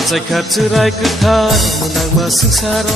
아자카 트라이 끝하러 문학마 승사로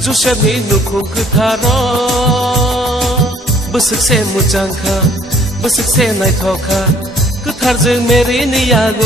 주셔니 누콩 끝하러 버슥세 무장카 버슥세 나이토카 끝하르증 메리니야고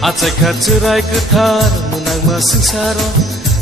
아자카 트라이 끝하러 문학마 승사로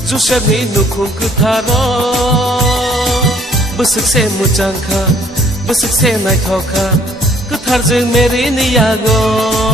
주셔니 누콩 끝하러 버슥세 무장카 버슥세 나이토카 끝하르증 메리니야고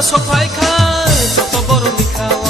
속파이카 저도 보름이카오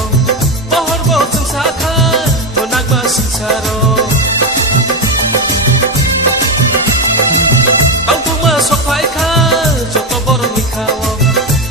보허르보 증사카 문학마 승사로 엉뚱마 속파이카 저도 보름이카오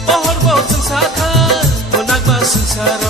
보허르보 증사카 문학마 승사로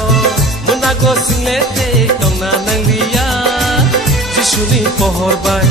문학고 승레테 동나 낭리야 지수니 보허르바이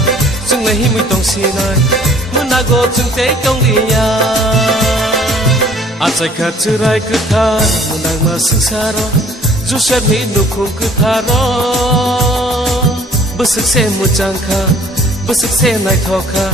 증내 힘이 동시나이 문학고 증대 경리야 아자카 트라이 끝하러 문학마 승사로 주셔니 누콩 끝하러 버슥세 무장카 버슥세 나이토카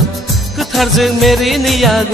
끝하르증 메리니야고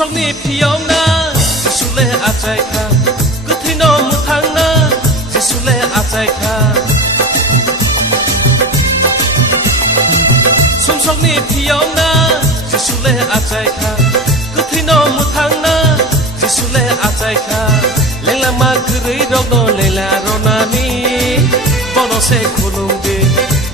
somsokni piyongna jisule ajaika kuthino muthangna jisule ajaika somsokni piyongna jisule ajaika kuthino muthangna jisule ajaika lenglama gri rogno lela ronani bono se khulungde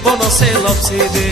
bono se lopside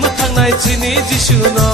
muthangna jini jisuno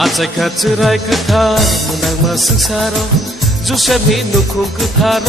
아자카 트라이 끝하러 문학마 승사로 주셔니 누콩 끝하러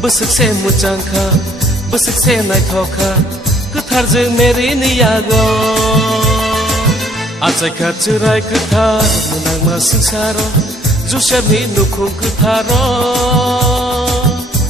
버슥세 무장카 버슥세 나이토카 끝하르증 메리니야고 아자카 트라이 끝하러 문학마 승사로 주셔니 누콩 끝하러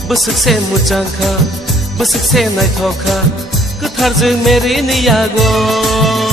버슥세 무장카 버슥세 나이토카 끝하르증 메리니야고